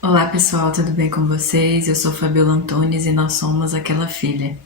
Olá pessoal, tudo bem com vocês? Eu sou Fabiola Antunes e nós somos Aquela Filha.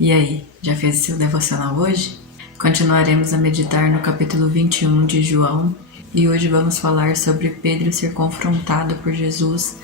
E aí, já fez o seu devocional hoje? Continuaremos a meditar no capítulo 21 de João e hoje vamos falar sobre Pedro ser confrontado por Jesus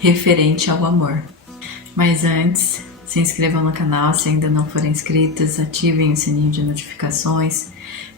referente ao amor. Mas antes, se inscrevam no canal se ainda não forem inscritos, ativem o sininho de notificações,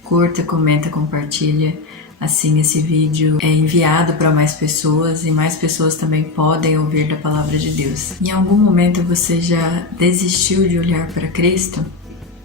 curta, comenta, compartilha. Assim esse vídeo é enviado para mais pessoas e mais pessoas também podem ouvir da palavra de Deus. Em algum momento você já desistiu de olhar para Cristo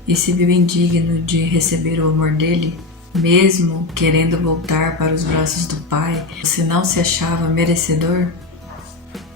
e se viu indigno de receber o amor dele? Mesmo querendo voltar para os braços do Pai, você não se achava merecedor?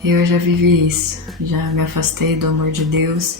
Eu já vivi isso, já me afastei do amor de Deus,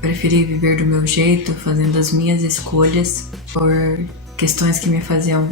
preferi viver do meu jeito, fazendo as minhas escolhas por questões que me faziam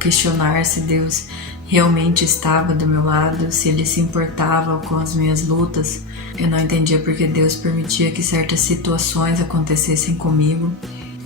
questionar se Deus realmente estava do meu lado, se Ele se importava com as minhas lutas. Eu não entendia porque Deus permitia que certas situações acontecessem comigo.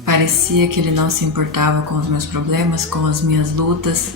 Parecia que Ele não se importava com os meus problemas, com as minhas lutas.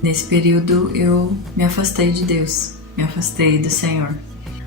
Nesse período eu me afastei de Deus. Me afastei do Senhor.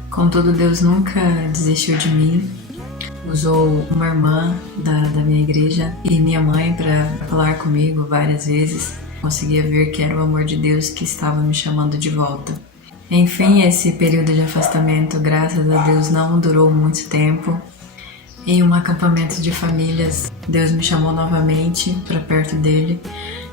Contudo, Deus nunca desistiu de mim. Usou uma irmã da minha igreja e minha mãe para falar comigo várias vezes. Conseguia ver que era o amor de Deus que estava me chamando de volta. Enfim, esse período de afastamento, graças a Deus, não durou muito tempo. Em um acampamento de famílias, Deus me chamou novamente para perto dele.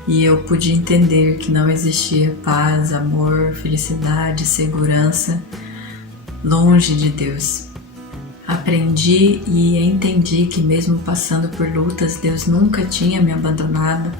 E eu pude entender que não existia paz, amor, felicidade, segurança longe de Deus. Aprendi e entendi que mesmo passando por lutas, Deus nunca tinha me abandonado.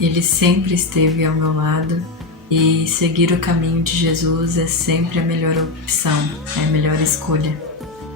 Ele sempre esteve ao meu lado e seguir o caminho de Jesus é sempre a melhor opção, é a melhor escolha.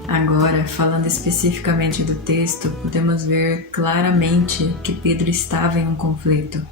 Agora, falando especificamente do texto, podemos ver claramente que Pedro estava em um conflito.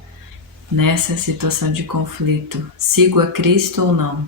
Nessa situação de conflito, sigo a Cristo ou não?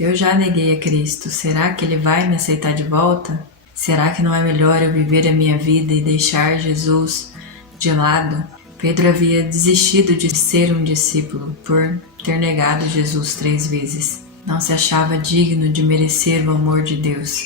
Eu já neguei a Cristo, será que Ele vai me aceitar de volta? Será que não é melhor eu viver a minha vida e deixar Jesus de lado? Pedro havia desistido de ser um discípulo por ter negado Jesus 3 vezes. Não se achava digno de merecer o amor de Deus.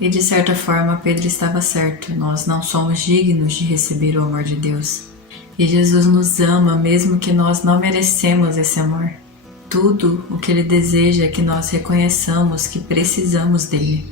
E de certa forma Pedro estava certo, nós não somos dignos de receber o amor de Deus. E Jesus nos ama mesmo que nós não merecemos esse amor. Tudo o que Ele deseja é que nós reconheçamos que precisamos dele.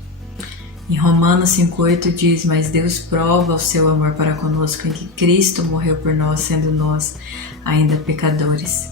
Em Romanos 5,8 diz: mas Deus prova o seu amor para conosco em que Cristo morreu por nós, sendo nós ainda pecadores.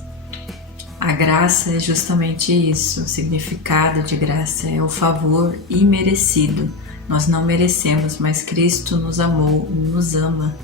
A graça é justamente isso, o significado de graça é o favor imerecido. Nós não merecemos, mas Cristo nos amou, nos ama.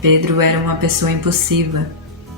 Pedro era uma pessoa impulsiva,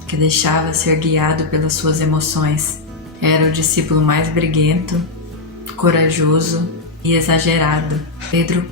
que deixava ser guiado pelas suas emoções. Era o discípulo mais briguento, corajoso e exagerado. Pedro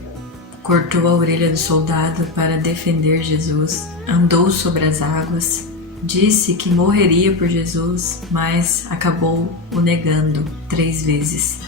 cortou a orelha do soldado para defender Jesus, andou sobre as águas, disse que morreria por Jesus, mas acabou o negando 3 vezes.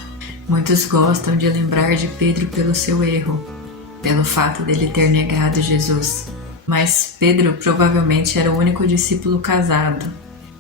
Muitos gostam de lembrar de Pedro pelo seu erro, pelo fato dele ter negado Jesus. Mas Pedro provavelmente era o único discípulo casado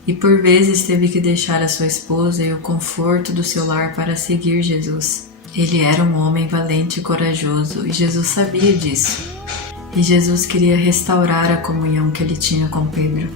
e por vezes teve que deixar a sua esposa e o conforto do seu lar para seguir Jesus. Ele era um homem valente e corajoso e Jesus sabia disso. E Jesus queria restaurar a comunhão que ele tinha com Pedro.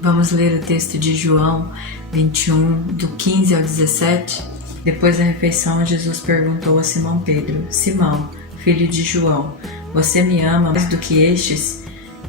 Vamos ler o texto de João 21, do 15 ao 17. Depois da refeição, Jesus perguntou a Simão Pedro: Simão, filho de João, você me ama mais do que estes?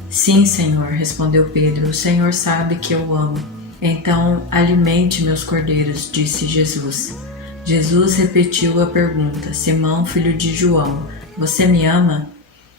Sim, Senhor, respondeu Pedro, o Senhor sabe que eu amo. Então, alimente meus cordeiros, disse Jesus. Jesus repetiu a pergunta: Simão, filho de João, você me ama?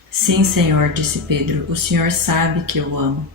Sim, Senhor, disse Pedro, o Senhor sabe que eu amo.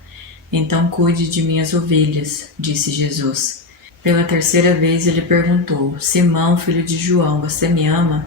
Então cuide de minhas ovelhas, disse Jesus. Pela 3ª vez ele perguntou: Simão, filho de João, você me ama?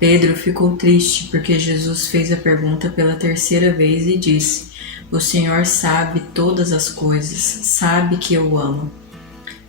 Pedro ficou triste porque Jesus fez a pergunta pela 3ª vez e disse: o Senhor sabe todas as coisas, sabe que eu amo.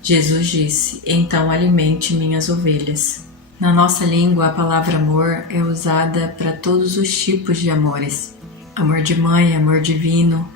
Jesus disse: então alimente minhas ovelhas. Na nossa língua, a palavra amor é usada para todos os tipos de amores. Amor de mãe, amor divino,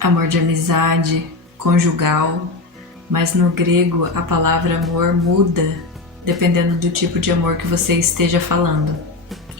amor de amizade, conjugal, mas no grego a palavra amor muda dependendo do tipo de amor que você esteja falando.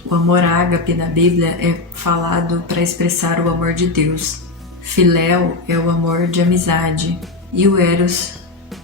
O amor ágape na Bíblia é falado para expressar o amor de Deus. Filéu é o amor de amizade e o eros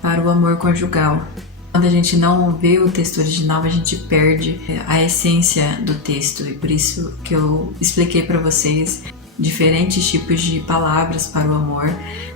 para o amor conjugal. Quando a gente não vê o texto original, a gente perde a essência do texto, e por isso que eu expliquei para vocês diferentes tipos de palavras para o amor,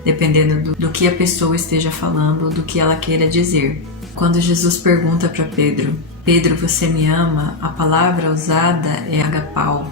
dependendo do que a pessoa esteja falando, do que ela queira dizer. Quando Jesus pergunta para Pedro, Pedro, você me ama? A palavra usada é agapau,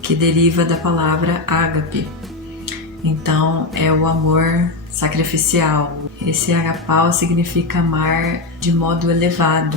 que deriva da palavra ágape. Então é o amor sacrificial. Esse agapau significa amar de modo elevado.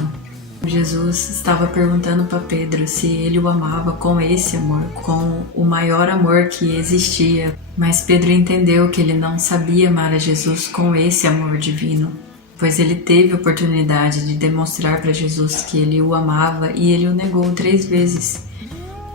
Jesus estava perguntando para Pedro se ele o amava com esse amor, com o maior amor que existia. Mas Pedro entendeu que ele não sabia amar a Jesus com esse amor divino, pois ele teve a oportunidade de demonstrar para Jesus que ele o amava e ele o negou 3 vezes.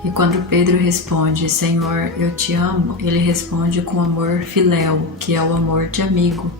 E quando Pedro responde, Senhor, eu te amo, ele responde com amor filéu, que é o amor de amigo.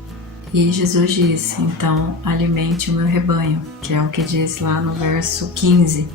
E Jesus diz, então, alimente o meu rebanho, que é o que diz lá no verso 15.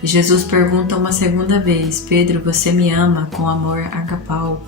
E Jesus pergunta uma segunda vez, Pedro, você me ama com amor agapau,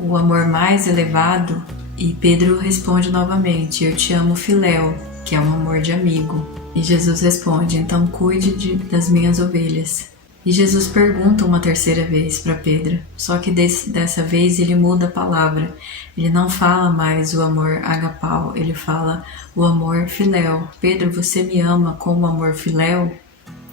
o amor mais elevado? E Pedro responde novamente, eu te amo filéu, que é um amor de amigo. E Jesus responde, então cuide das minhas ovelhas. E Jesus pergunta uma terceira vez para Pedro, só que dessa vez ele muda a palavra. Ele não fala mais o amor agapau, ele fala o amor filéu. Pedro, você me ama com o amor filéu,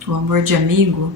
o amor de amigo?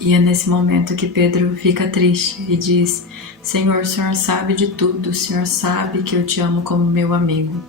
E é nesse momento que Pedro fica triste e diz, Senhor, o Senhor sabe de tudo, o Senhor sabe que eu te amo como meu amigo.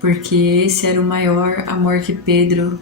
Porque esse era o maior amor que Pedro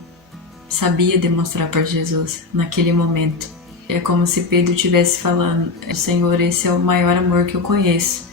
sabia demonstrar para Jesus naquele momento. É como se Pedro estivesse falando, Senhor, esse é o maior amor que eu conheço.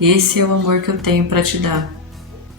Esse é o amor que eu tenho para te dar.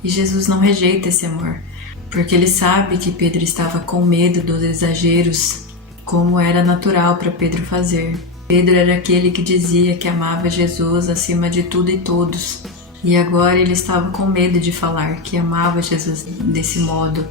E Jesus não rejeita esse amor, porque ele sabe que Pedro estava com medo dos exageros, como era natural para Pedro fazer. Pedro era aquele que dizia que amava Jesus acima de tudo e todos. E agora ele estava com medo de falar que amava Jesus desse modo,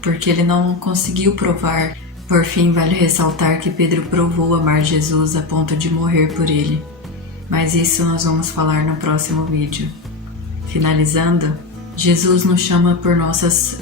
porque ele não conseguiu provar. Por fim, vale ressaltar que Pedro provou amar Jesus a ponto de morrer por ele. Mas isso nós vamos falar no próximo vídeo. Finalizando, Jesus nos chama por nossas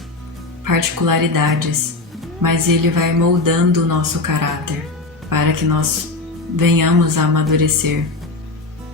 particularidades, mas ele vai moldando o nosso caráter para que nós venhamos a amadurecer.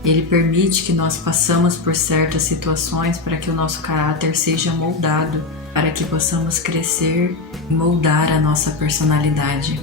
Ele permite que nós passamos por certas situações para que o nosso caráter seja moldado, para que possamos crescer e moldar a nossa personalidade.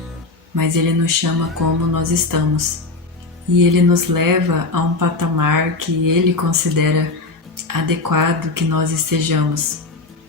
Mas ele nos chama como nós estamos. E ele nos leva a um patamar que ele considera adequado que nós estejamos.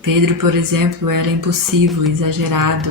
Pedro, por exemplo, era impulsivo, exagerado,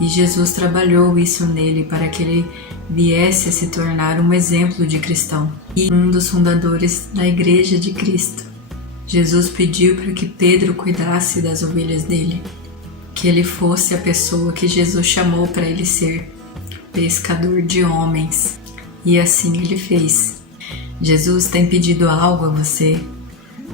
e Jesus trabalhou isso nele para que ele viesse a se tornar um exemplo de cristão e um dos fundadores da Igreja de Cristo. Jesus pediu para que Pedro cuidasse das ovelhas dele, que ele fosse a pessoa que Jesus chamou para ele ser, pescador de homens. E assim ele fez. Jesus tem pedido algo a você?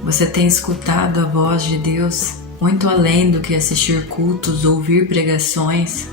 Você tem escutado a voz de Deus? Muito além do que assistir cultos, ouvir pregações,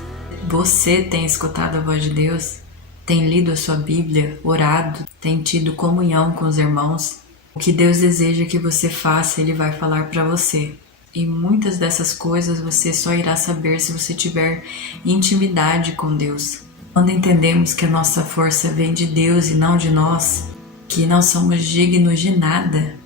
você tem escutado a voz de Deus? Tem lido a sua Bíblia, orado, tem tido comunhão com os irmãos? O que Deus deseja que você faça, Ele vai falar para você. E muitas dessas coisas você só irá saber se você tiver intimidade com Deus. Quando entendemos que a nossa força vem de Deus e não de nós, que não somos dignos de nada,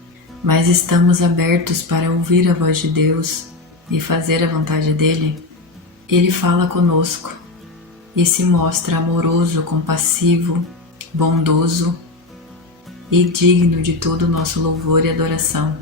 mas estamos abertos para ouvir a voz de Deus e fazer a vontade dEle, Ele fala conosco e se mostra amoroso, compassivo, bondoso e digno de todo o nosso louvor e adoração.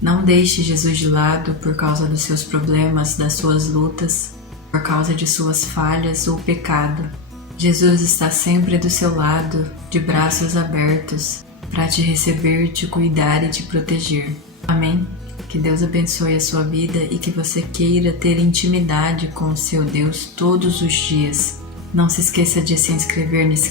Não deixe Jesus de lado por causa dos seus problemas, das suas lutas, por causa de suas falhas ou pecado. Jesus está sempre do seu lado, de braços abertos, para te receber, te cuidar e te proteger. Amém? Que Deus abençoe a sua vida e que você queira ter intimidade com o seu Deus todos os dias. Não se esqueça de se inscrever nesse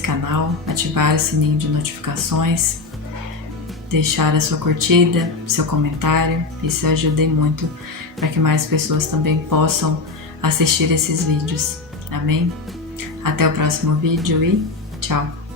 canal, ativar o sininho de notificações deixar a sua curtida, seu comentário. Isso ajuda muito para que mais pessoas também possam assistir esses vídeos. Amém? Até o próximo vídeo e tchau!